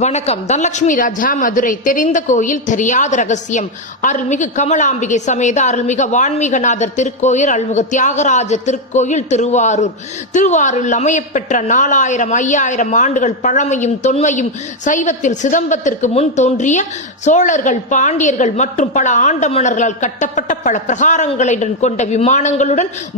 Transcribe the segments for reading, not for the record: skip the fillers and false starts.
வணக்கம். தனலட்சுமி ராஜா, மதுரை. தெரிந்த கோயில் தெரியாத ரகசியம். அருள்மிகு கமலாம்பிகை சமேத அருள்மிகு வான்மீகநாதர் திருக்கோயில், அருள்மிகு தியாகராஜ திருக்கோயில், திருவாரூர். திருவாரூரில் அமையப்பெற்ற 4000 5000 ஆண்டுகள் பழமையும் தொன்மையும் சைவத்தில் சிதம்பத்திற்கு முன் தோன்றிய சோழர்கள், பாண்டியர்கள் மற்றும் பல ஆண்ட மன்னர்களால் கட்டப்பட்ட பல பிரகாரங்களுடன் கொண்ட விமானங்களுடன்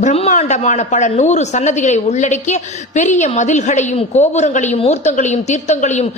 பிரம்மாண்டமான பல 100 சன்னதிகளை உள்ளடக்கிய பெரிய மதில்களையும் கோபுரங்களையும் மூர்த்தங்களையும் தீர்த்தங்களையும்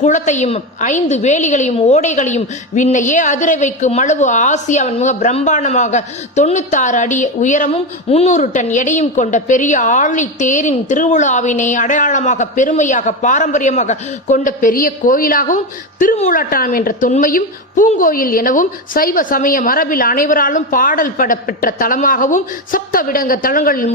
குளத்தையும் 5 வேலிகளையும் ஓடைகளையும் விண்ணையே அதிர வைக்கும் அளவு ஆசியாவின் மிக பிரம்மாண்டமாக 96 அடி உயரமும் 300 டன் எடையும் கொண்ட பெரிய ஆழி தேரின் திருவிழாவினை அடையாளமாக பெருமையாக பாரம்பரியமாக கொண்ட பெரிய கோயிலாகவும் திருமூலட்டானம் என்ற தொன்மையும் பூங்கோயில் எனவும் சைவ சமய மரபில் அனைவராலும் பாடல் பட பெற்ற தலமாகவும் சப்த விடங்க தலங்களில்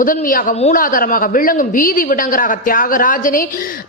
முதன்மையாக மூலாதாரமாக விளங்கும் வீதி விடங்கராக தியாகராஜனே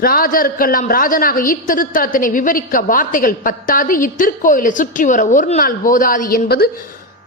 ராஜருக்கெல்லாம் ராஜனாக இத்திருத்தலத்தினை விவரிக்க வார்த்தைகள் பத்தாது. இத்திருக்கோயிலை சுற்றி வர ஒரு நாள் போதாது என்பது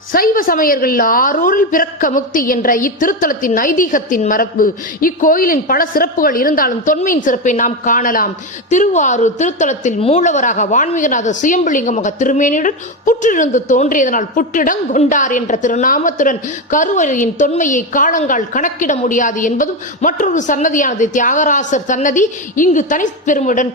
சைவ சமயர்களில் ஆரூரில் பிறக்க முக்தி என்ற இத்திருத்தலத்தின் ஐதீகத்தின் மரபு. இக்கோயிலின் பல சிறப்புகள் இருந்தாலும் தொன்மையின் சிறப்பை நாம் காணலாம். திருவாரூர் திருத்தலத்தில் மூலவராக வான்மீகநாதர் சுயம்புலிங்கமாக திருமேனியுடன் புற்றிலிருந்து தோன்றியதனால் புற்றிடம் கொண்டார் என்ற திருநாமத்துடன் கருவறையின் தொன்மையை காலங்கால் கணக்கிட முடியாது என்பதும் மற்றொரு சன்னதியானது தியாகராசர் சன்னதி இங்கு தனிப்பெருமையுடன்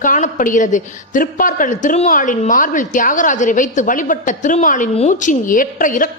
காணப்படுகிறது. திருப்பார்கடல் திருமாலின் மார்பில் தியாகராஜரை வைத்து வழிபட்ட திருமாலின் மூச்சின் ஏற்ற இறக்கத்துடன்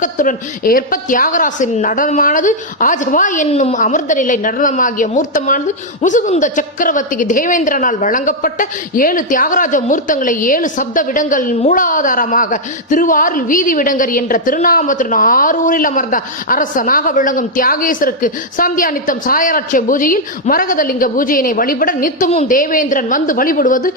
ஏற்ப தியாகராசரின் நடனமானது ஆஜவா என்னும் அமிர்த நிலை நடனமாகிய மூர்த்தமானது முசுகுந்த சக்கரவர்த்திக்கு தேவேந்திரனால் வழங்கப்பட்ட 7 தியாகராஜ மூர்த்தங்களை 7 சப்த விடங்களின் மூலாதாரமாக திருவாரூர் வீதி விடங்கர் என்ற திருநாமத்துடன் ஆரூரில் அமர்ந்த அரசனாக விளங்கும் தியாகேசருக்கு சந்தியா நித்தம் சாயராட்சிய பூஜையில் மரகதலிங்க பூஜையினை வழிபட நித்தமும் தேவேந்திரன் வந்து வழிபடுவது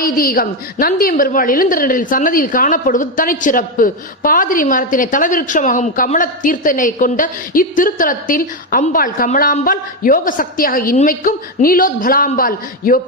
ஐதீகம். நந்தியம்பெருமாள் எழுந்திரனில் சன்னதியில் காணப்படுவது தனிச்சிறப்பு. பாதிரி மரத்தினை தலைவிருட்சமாகவும் கமல தீர்த்தனை கொண்ட இத்திருத்தலத்தில் அம்பாள் கமலாம்பாள் யோக சக்தியாக இன்மைக்கும் நீலோத்பலாம்பாள்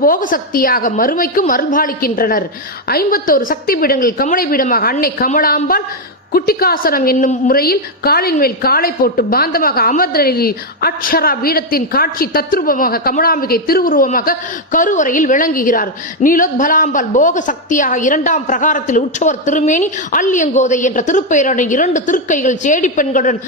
போக சக்தியாக மறுமைக்கும் அருள்பாலிக்கின்றனர். 51 சக்தி பீடங்கள் கமலை பீடமாக அன்னை கமலாம்பாள் குட்டிக்காசனம் என்னும் முறையில் காலின் மேல் காலை போட்டு பாந்தமாக அமர்ந்த நிலையில் அக்ஷரா பீடத்தின் காட்சி தத்ரூபமாக கமலாம்பிகை திருவுருவமாக கருவறையில் விளங்குகிறார். நீலோத்பலாம்பாள் போக சக்தியாக 2ஆம் பிரகாரத்தில் உற்சவர் திருமேனி அல்லியங்கோதை என்ற திருப்பெயருடன் 2 திருக்கைகள் சேடி பெண்களுடன்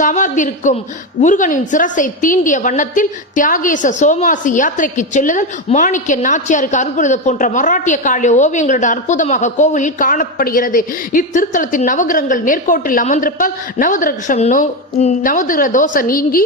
சமர்ந்திருக்கும் முருகனின் சிரசை தீண்டிய வண்ணத்தில் தியாகேச சோமாசி யாத்திரைக்கு செல்லுதல், மாணிக்க நாச்சியாருக்கு அற்புதம் போன்ற மராட்டிய காலிய ஓவியங்களுடன் அற்புதமாக கோவிலில் காணப்படுகிறது. இத்திருத்தலத்தின் நவகிரகங்கள் நேர்கோட்டில் அமர்ந்திருப்பால் நவகிரக தோஷ நீங்கி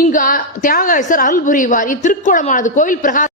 இங்கு தியாகராசர் அருள் புரிவார். இத்திருக்கோலமானது கோயில் பிரகார